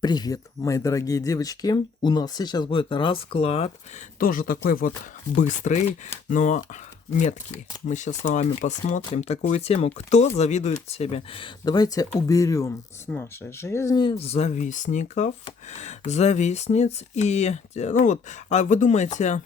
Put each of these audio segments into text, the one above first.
Привет, мои дорогие девочки. У нас сейчас будет расклад, тоже такой вот быстрый, но меткий. Мы сейчас с вами посмотрим такую тему, кто завидует себе. Давайте уберем с нашей жизни завистников, завистниц и, ну вот, а вы думаете,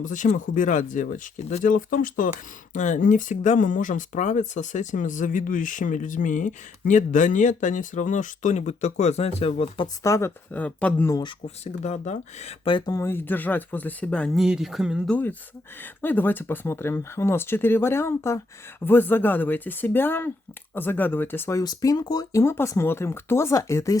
зачем их убирать, девочки? Да дело в том, что не всегда мы можем справиться с этими завидующими людьми. Нет, да нет, они все равно что-нибудь такое, знаете, вот подставят подножку всегда, да, поэтому их держать возле себя не рекомендуется. Ну и давайте посмотрим. У нас 4 варианта. Вы загадываете себя, загадываете свою спинку, и мы посмотрим, кто за этой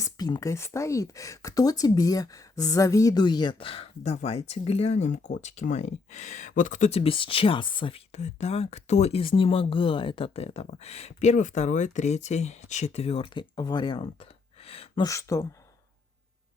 спинкой стоит, кто тебе завидует. Давайте глянем, котики мои. Вот кто тебе сейчас завидует, да? Кто изнемогает от этого? Первый, второй, третий, четвертый вариант. Ну что,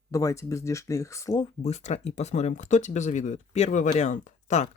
давайте без лишних слов быстро и посмотрим, кто тебе завидует. Первый вариант. Так,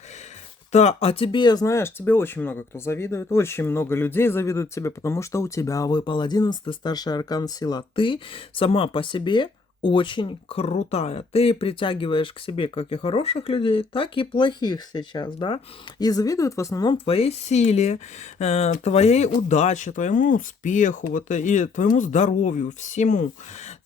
да, а тебе, знаешь, тебе очень много кто завидует, очень много людей завидуют тебе, потому что у тебя выпал 11-й старший аркан сила. Ты сама по себе очень крутая. Ты притягиваешь к себе как и хороших людей, так и плохих сейчас, да. И завидуют в основном твоей силе, твоей удаче, твоему успеху, вот, и твоему здоровью, всему.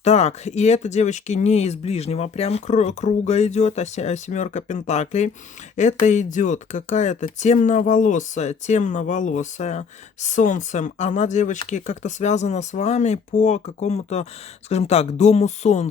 Так, и это, девочки, не из ближнего прям круга идет, а семерка пентаклей. Это идет какая-то темноволосая, с солнцем. Она, девочки, как-то связана с вами по какому-то, скажем так, дому солнца.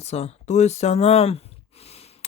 То есть она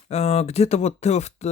где-то вот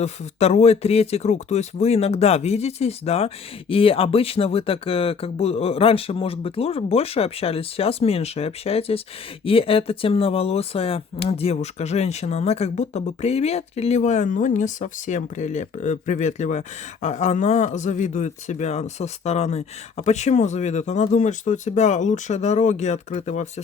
второй, третий круг. То есть вы иногда видитесь, да, и обычно вы так как бы раньше, может быть, больше общались, сейчас меньше общаетесь. И эта темноволосая девушка, женщина, она как будто бы приветливая, но не совсем приветливая. Она завидует себя со стороны. А почему завидует? Она думает, что у тебя лучшие дороги открыты во все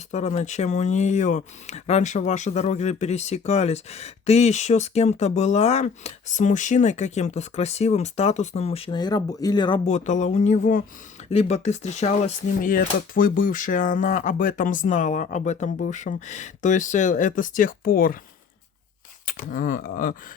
стороны, чем у нее. Раньше ваши дороги пересекались. Ты еще с кем-то была, с мужчиной каким-то, с красивым, статусным мужчиной, или работала у него, либо ты встречалась с ним, и это твой бывший, а она об этом знала, об этом бывшем. То есть это с тех пор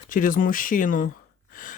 через мужчину.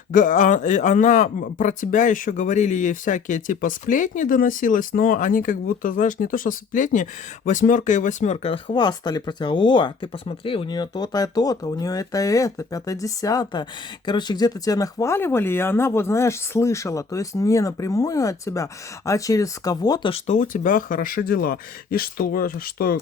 Она про тебя еще говорили ей всякие типа сплетни доносилось, но они как будто, знаешь, не то что сплетни, восьмерка и восьмерка хвастали про тебя. О, ты посмотри, у нее то-то и то-то, у нее это, пятое, десятое. Короче, где-то тебя нахваливали, и она вот, знаешь, слышала, то есть не напрямую от тебя, а через кого-то, что у тебя хороши дела. И что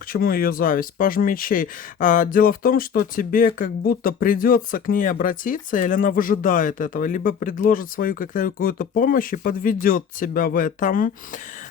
к чему ее зависть? Паж мечей. Дело в том, что тебе как будто придется к ней обратиться, или она выжидает этого, либо предложит свою какую-то помощь и подведет тебя в этом.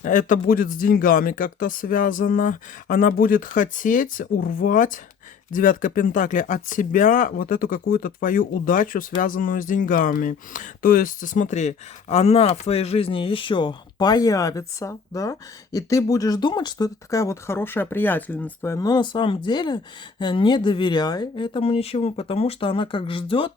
Это будет с деньгами как-то связано. Она будет хотеть урвать, девятка пентаклей, от себя вот эту какую-то твою удачу, связанную с деньгами. То есть, смотри, она в твоей жизни еще появится, да, и ты будешь думать, что это такая вот хорошая приятельница твоя, но на самом деле не доверяй этому ничему, потому что она как ждет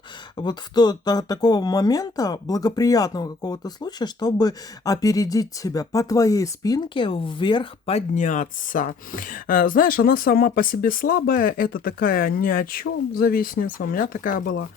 вот такого момента, благоприятного какого-то случая, чтобы опередить тебя, по твоей спинке вверх подняться. Знаешь, она сама по себе слабая, это такая ни о чем завистница, у меня такая была.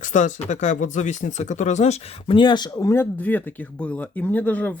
Кстати, такая вот завистница, которая, знаешь, у меня две таких было, и мне даже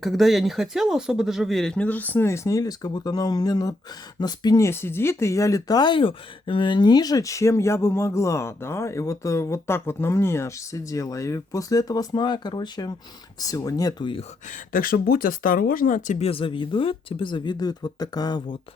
когда я не хотела особо даже верить, мне даже сны снились, как будто она у меня на спине сидит, и я летаю ниже, чем я бы могла, да, и вот так вот на мне аж сидела, и после этого сна, короче, все, нету их. Так что будь осторожна, тебе завидует вот такая вот.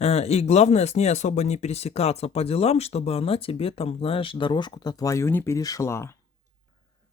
И главное, с ней особо не пересекаться по делам, чтобы она тебе там, знаешь, дорожку-то твою не перешла.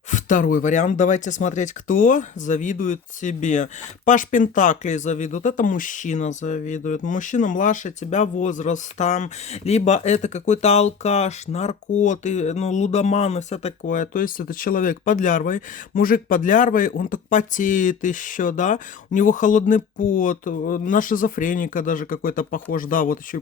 Второй вариант. Давайте смотреть, кто завидует тебе. Паш Пентаклей завидует. Это мужчина завидует. Мужчина младше тебя возрастом. Либо это какой-то алкаш, наркоты, ну, лудоман и все такое. То есть это человек под лярвой. Мужик под лярвой, он так потеет еще, да. У него холодный пот. На шизофреника даже какой-то похож. Да, вот еще и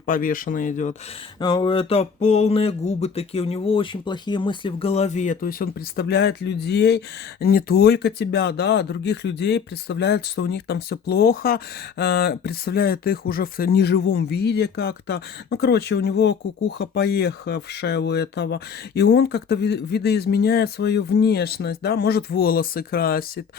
повешенный идет. Это полные губы такие. У него очень плохие мысли в голове. То есть он представляет людей, не только тебя, да, а других людей, представляет, что у них там все плохо, представляет их уже в неживом виде как-то. Ну, короче, у него кукуха поехавшая у этого. И он как-то видоизменяет свою внешность, да, может, волосы красит,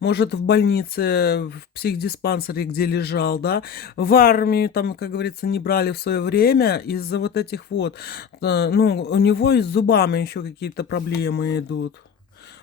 может, в больнице, в психдиспансере, где лежал, да, в армию, там, как говорится, не брали в свое время из-за вот этих вот, ну, у него и с зубами еще какие-то проблемы идут.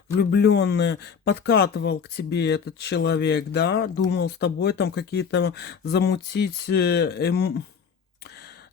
Влюбленные, подкатывал к тебе этот человек, да, думал с тобой там какие-то замутить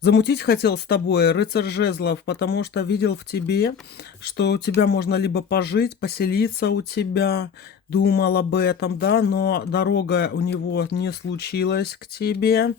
замутить хотел с тобой рыцарь жезлов, потому что видел в тебе, что у тебя можно либо пожить, поселиться у тебя, думал об этом, да, но дорога у него не случилась к тебе,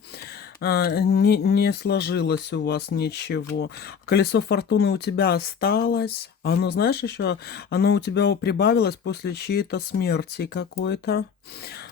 не сложилось у вас ничего. Колесо фортуны у тебя осталось. Оно, знаешь, еще, оно у тебя прибавилось после чьей-то смерти какой-то.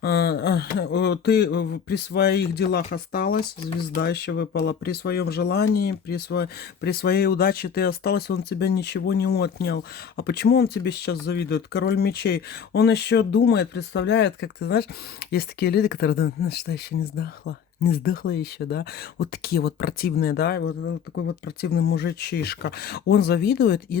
Ты при своих делах осталась, звезда еще выпала, при своем желании, при своей удаче ты осталась, он тебя ничего не отнял. А почему он тебе сейчас завидует? Король мечей. Он еще думает, представляет, как ты знаешь, есть такие люди, которые думают, ну что, еще не сдохла. Не сдохла еще, да? Вот такие вот противные, да? И вот такой вот противный мужичишка. Он завидует и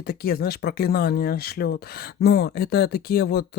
такие, знаешь, проклинания шлет. Но это такие вот,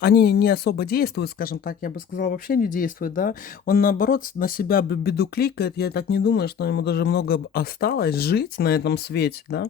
они не особо действуют, скажем так, я бы сказала, вообще не действуют, да. Он, наоборот, на себя беду кликает. Я так не думаю, что ему даже много осталось жить на этом свете, да.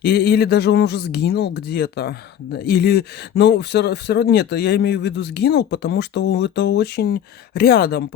Или даже он уже сгинул где-то. Или, ну, все равно, нет, я имею в виду сгинул, потому что это очень рядом,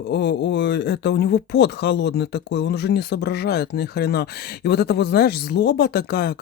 это у него пот холодный такой, он уже не соображает ни хрена. И вот это вот, знаешь, злоба такая,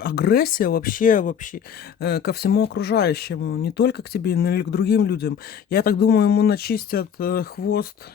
агрессия вообще ко всему окружающему, не только к тебе, но и к другим людям. Я так думаю, ему начистят хвост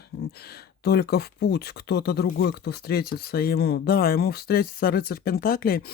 только в путь кто-то другой, кто встретится ему. Да, ему встретится рыцарь Пентаклей,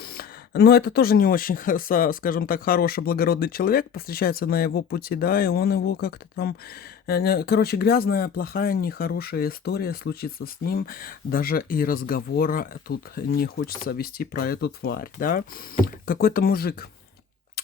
но это тоже не очень, скажем так, хороший, благородный человек повстречается на его пути, да, и он его как-то там... Короче, грязная, плохая, нехорошая история случится с ним. Даже и разговора тут не хочется вести про эту тварь, да. Какой-то мужик.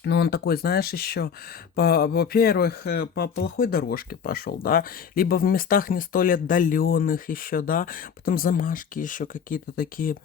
Но он такой, знаешь, еще, во-первых, по плохой дорожке пошел, да, либо в местах не столь отдаленных еще, да, потом замашки еще какие-то такие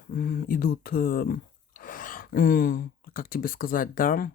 идут, как тебе сказать, да,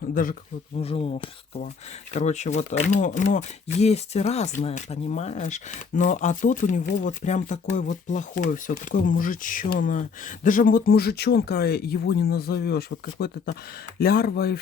даже какое-то мужеложество. Короче, вот, но есть разное, понимаешь, но, а тут у него вот прям такое вот плохое все, такое мужичонное. Даже вот мужичонка его не назовешь, вот какой-то это лярва и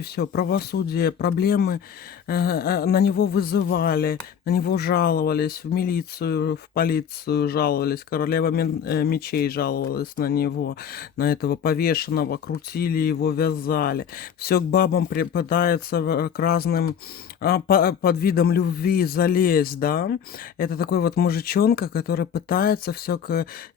все, правосудие, проблемы на него вызывали, на него жаловались, в милицию, в полицию жаловались, королева мечей жаловалась на него, на этого повешенного, крутили его, вязали. Все к бабам пытается к разным под видом любви залезть, да. Это такой вот мужичонка, который пытается все к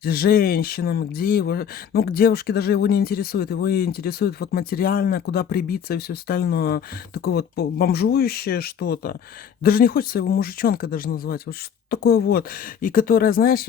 женщинам, где его, ну, к девушке даже его не интересует, его интересует вот материальное, куда прибиться и все остальное. Такое вот бомжующее что-то. Даже не хочется его мужичонкой даже назвать. Вот что такое вот. И которая, знаешь,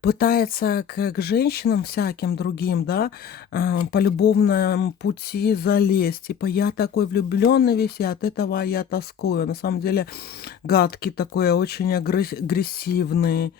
пытается к женщинам всяким другим, да, по любовному пути залезть. Типа, я такой влюбленный весь, и от этого я тоскую. На самом деле, гадкий такой, очень агрессивный.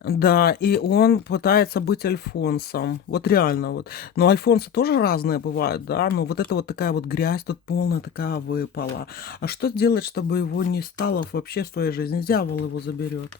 Да, и он пытается быть альфонсом. Вот реально вот. Но альфонсы тоже разные бывают, да. Но вот это вот такая вот грязь тут полная такая выпала. А что сделать, чтобы его не стало вообще в твоей жизни? Дьявол его заберет.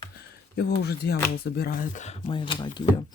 Его уже дьявол забирает, мои дорогие.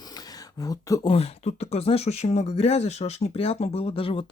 Вот, ой, тут такое, знаешь, очень много грязи, что аж неприятно было даже вот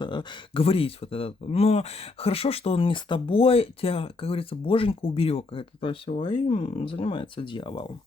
говорить вот это. Но хорошо, что он не с тобой, тебя, как говорится, боженька уберег от этого всего, и им занимается дьявол.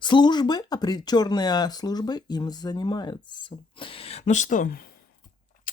Службы, черные службы им занимаются. Ну что,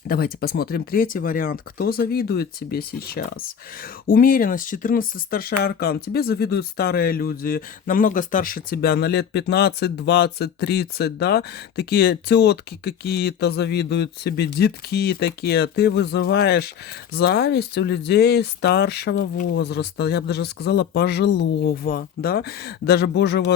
давайте посмотрим третий вариант. Кто завидует тебе сейчас? Умеренность, 14 старший аркан. Тебе завидуют старые люди, намного старше тебя, на лет 15, 20, 30, да? Такие тетки какие-то завидуют тебе, детки такие. Ты вызываешь зависть у людей старшего возраста. Я бы даже сказала пожилого, да? Даже божьего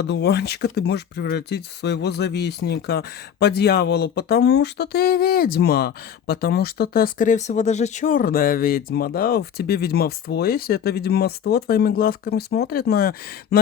одуванчика ты можешь превратить в своего завистника по дьяволу, потому что ты ведьма, потому что ты, скорее всего, даже черная ведьма, да, в тебе ведьмовство есть, и это ведьмовство твоими глазками смотрит на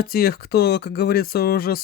тех, кто, как говорится, уже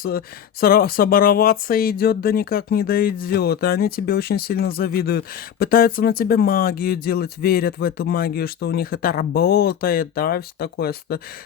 собороваться идет, да никак не дойдет, и они тебе очень сильно завидуют, пытаются на тебя магию делать, верят в эту магию, что у них это работает, да, все такое,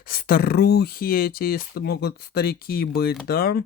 старухи эти могут старики быть, да.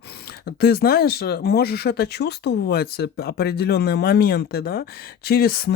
Ты знаешь, можешь это чувствовать, определенные моменты, да, через сны,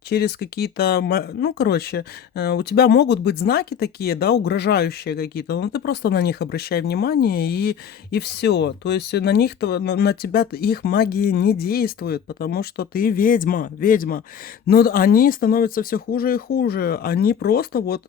через какие-то, ну, короче, у тебя могут быть знаки такие, да, угрожающие какие-то, но ты просто на них обращай внимание и все. То есть на них, на тебя их магия не действует, потому что ты ведьма, ведьма. Но они становятся все хуже и хуже. Они просто вот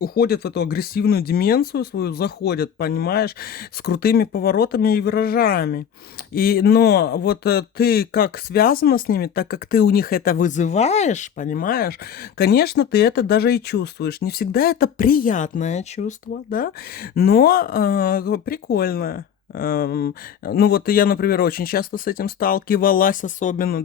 уходят в эту агрессивную деменцию свою, заходят, понимаешь, с крутыми поворотами и виражами. Но вот ты как связана с ними, так как ты у них это вызываешь, понимаешь, конечно, ты это даже и чувствуешь. Не всегда это приятное чувство, да, но прикольное. Ну вот я, например, очень часто с этим сталкивалась особенно,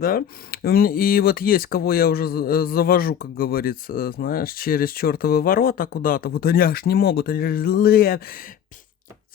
да, и вот есть, кого я уже завожу, как говорится, знаешь, через чертовы ворота куда-то. Вот они аж не могут, они же злые.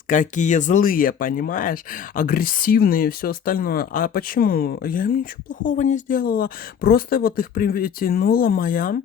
Какие злые, понимаешь? Агрессивные и все остальное. А почему? Я им ничего плохого не сделала. Просто вот их притянула моя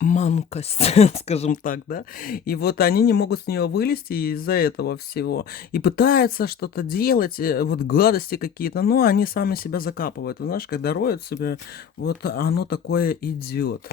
манкость, скажем так, да. И вот они не могут с нее вылезти из-за этого всего. И пытаются что-то делать, вот гадости какие-то, но они сами себя закапывают. Вы знаешь, когда роют себе, вот оно такое идет.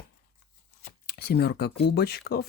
Семерка кубочков.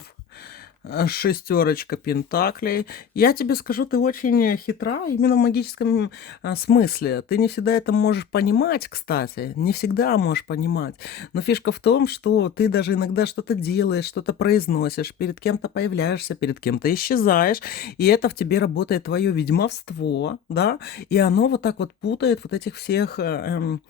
Шестерочка пентаклей. Я тебе скажу, ты очень хитра именно в магическом смысле. Ты не всегда это можешь понимать, кстати. Не всегда можешь понимать. Но фишка в том, что ты даже иногда что-то делаешь, что-то произносишь, перед кем-то появляешься, перед кем-то исчезаешь, и это в тебе работает твое ведьмовство, да, и оно вот так вот путает вот этих всех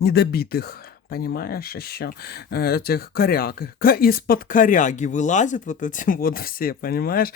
недобитых. Понимаешь, еще этих коряг. Из-под коряги вылазят вот эти вот все, понимаешь?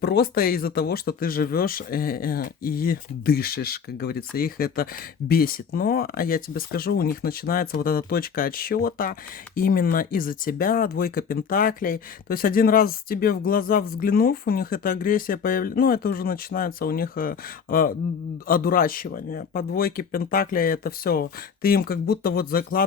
Просто из-за того, что ты живешь и дышишь, как говорится. Их это бесит. Но, а я тебе скажу, у них начинается вот эта точка отсчета именно из-за тебя, двойка пентаклей. То есть один раз тебе в глаза взглянув, у них эта агрессия появляется. Ну, это уже начинается у них одурачивание. По двойке пентаклей это все. Ты им как будто вот закладываешь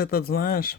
этот, знаешь,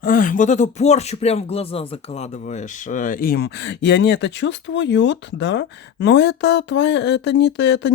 вот эту порчу прям в глаза закладываешь им. И они это чувствуют, да, но это, это не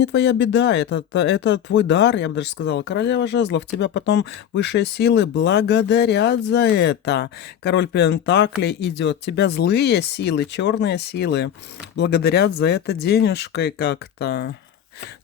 твоя беда, это твой дар, я бы даже сказала. Королева жезлов, тебя потом высшие силы благодарят за это. Король пентаклей идет, тебя злые силы, черные силы благодарят за это денежкой как-то.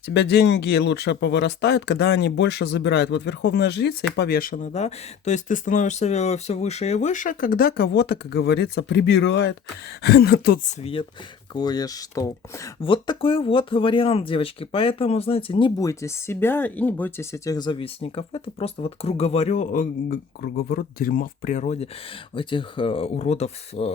У тебя деньги лучше повырастают, когда они больше забирают. Вот верховная жрица и повешенная, да? То есть ты становишься все выше и выше, когда кого-то, как говорится, прибирает на тот свет кое-что. Вот такой вот вариант, девочки. Поэтому, знаете, не бойтесь себя и не бойтесь этих завистников. Это просто вот круговорот дерьма в природе этих уродов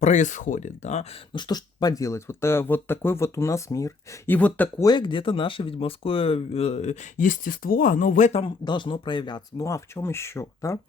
происходит, да. Ну что ж поделать, вот такой вот у нас мир. И вот такое где-то наше ведьмовское естество, оно в этом должно проявляться. Ну а в чем еще, да?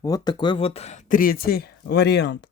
Вот такой вот третий вариант.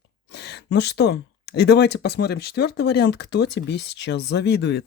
Ну что, и давайте посмотрим четвертый вариант, кто тебе сейчас завидует.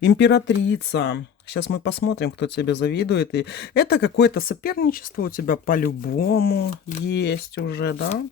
Императрица. Сейчас мы посмотрим, кто тебе завидует. И это какое-то соперничество у тебя по-любому есть уже, да?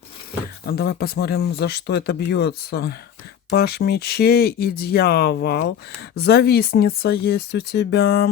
А давай посмотрим, за что это бьется. Паш мечей и дьявол. Завистница есть у тебя.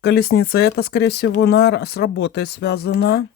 Колесница. Это, скорее всего, с работой связано.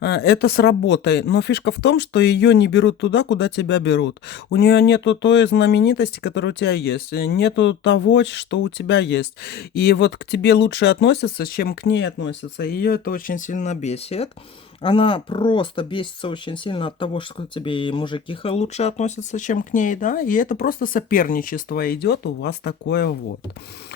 Это с работой. Но фишка в том, что ее не берут туда, куда тебя берут. У нее нету той знаменитости, которая у тебя есть. Нету того, что у тебя есть. И вот к тебе лучше относятся, чем к ней относятся. Ее это очень сильно бесит. Она просто бесится очень сильно от того, что к тебе и мужики лучше относятся, чем к ней, да. И это просто соперничество идет у вас такое вот.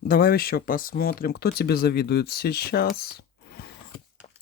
Давай еще посмотрим, кто тебе завидует сейчас.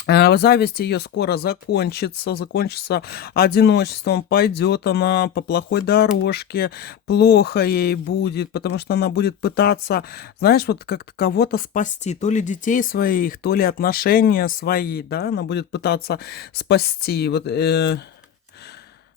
Зависть ее скоро закончится одиночеством, пойдет она по плохой дорожке, плохо ей будет, потому что она будет пытаться, знаешь, вот как-то кого-то спасти, то ли детей своих, то ли отношения свои, да, она будет пытаться спасти. Вот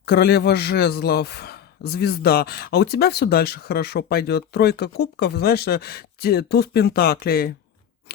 королева жезлов, звезда. А у тебя все дальше хорошо пойдет. Тройка кубков, знаешь, туз пентаклей.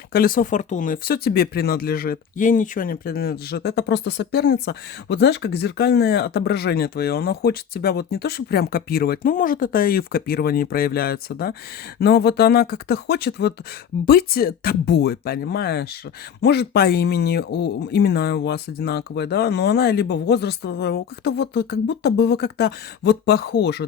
Колесо фортуны. Все тебе принадлежит. Ей ничего не принадлежит. Это просто соперница. Вот знаешь, как зеркальное отображение твое. Она хочет тебя вот не то, что прям копировать. Ну, может, это и в копировании проявляется, да. Но вот она как-то хочет вот быть тобой, понимаешь? Может, по имени, имена у вас одинаковые, да. Но она либо возраст твоего, как-то вот, как будто бы вы как-то вот похожи,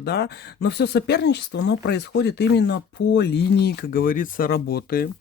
да. Но все соперничество, оно происходит именно по линии, как говорится, работы.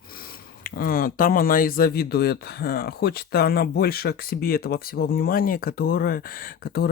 Там она и завидует. Хочет она больше к себе этого всего внимания, которое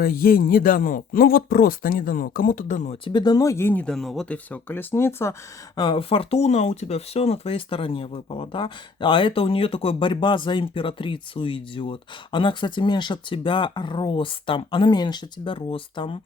ей не дано. Ну вот просто не дано. Кому-то дано. Тебе дано, ей не дано. Вот и все. Колесница, фортуна у тебя, все на твоей стороне выпало, да? А это у нее такая борьба за императрицу идет. Она, кстати, меньше тебя ростом. Она меньше тебя ростом.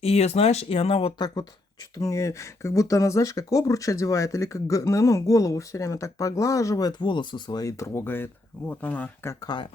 И знаешь, и она вот так вот что-то мне, как будто она, знаешь, как обруч одевает, или как, ну, голову все время так поглаживает, волосы свои трогает. Вот она какая.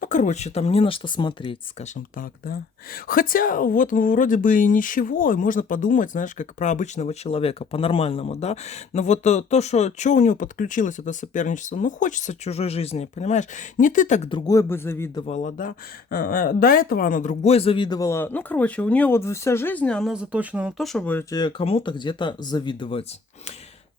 Ну, короче, там не на что смотреть, скажем так, да. Хотя, вот, вроде бы и ничего, и можно подумать, знаешь, как про обычного человека, по-нормальному, да. Но вот то, что у него подключилось, это соперничество, ну, хочется чужой жизни, понимаешь. Не ты, так другой бы завидовала, да. До этого она другой завидовала. Ну, короче, у нее вот вся жизнь, она заточена на то, чтобы кому-то где-то завидовать.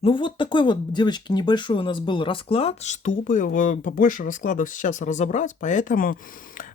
Ну, вот такой вот, девочки, небольшой у нас был расклад, чтобы побольше раскладов сейчас разобрать, поэтому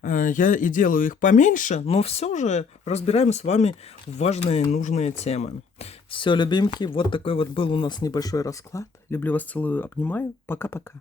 я и делаю их поменьше, но все же разбираем с вами важные и нужные темы. Все, любимки, вот такой вот был у нас небольшой расклад. Люблю вас, целую, обнимаю. Пока-пока.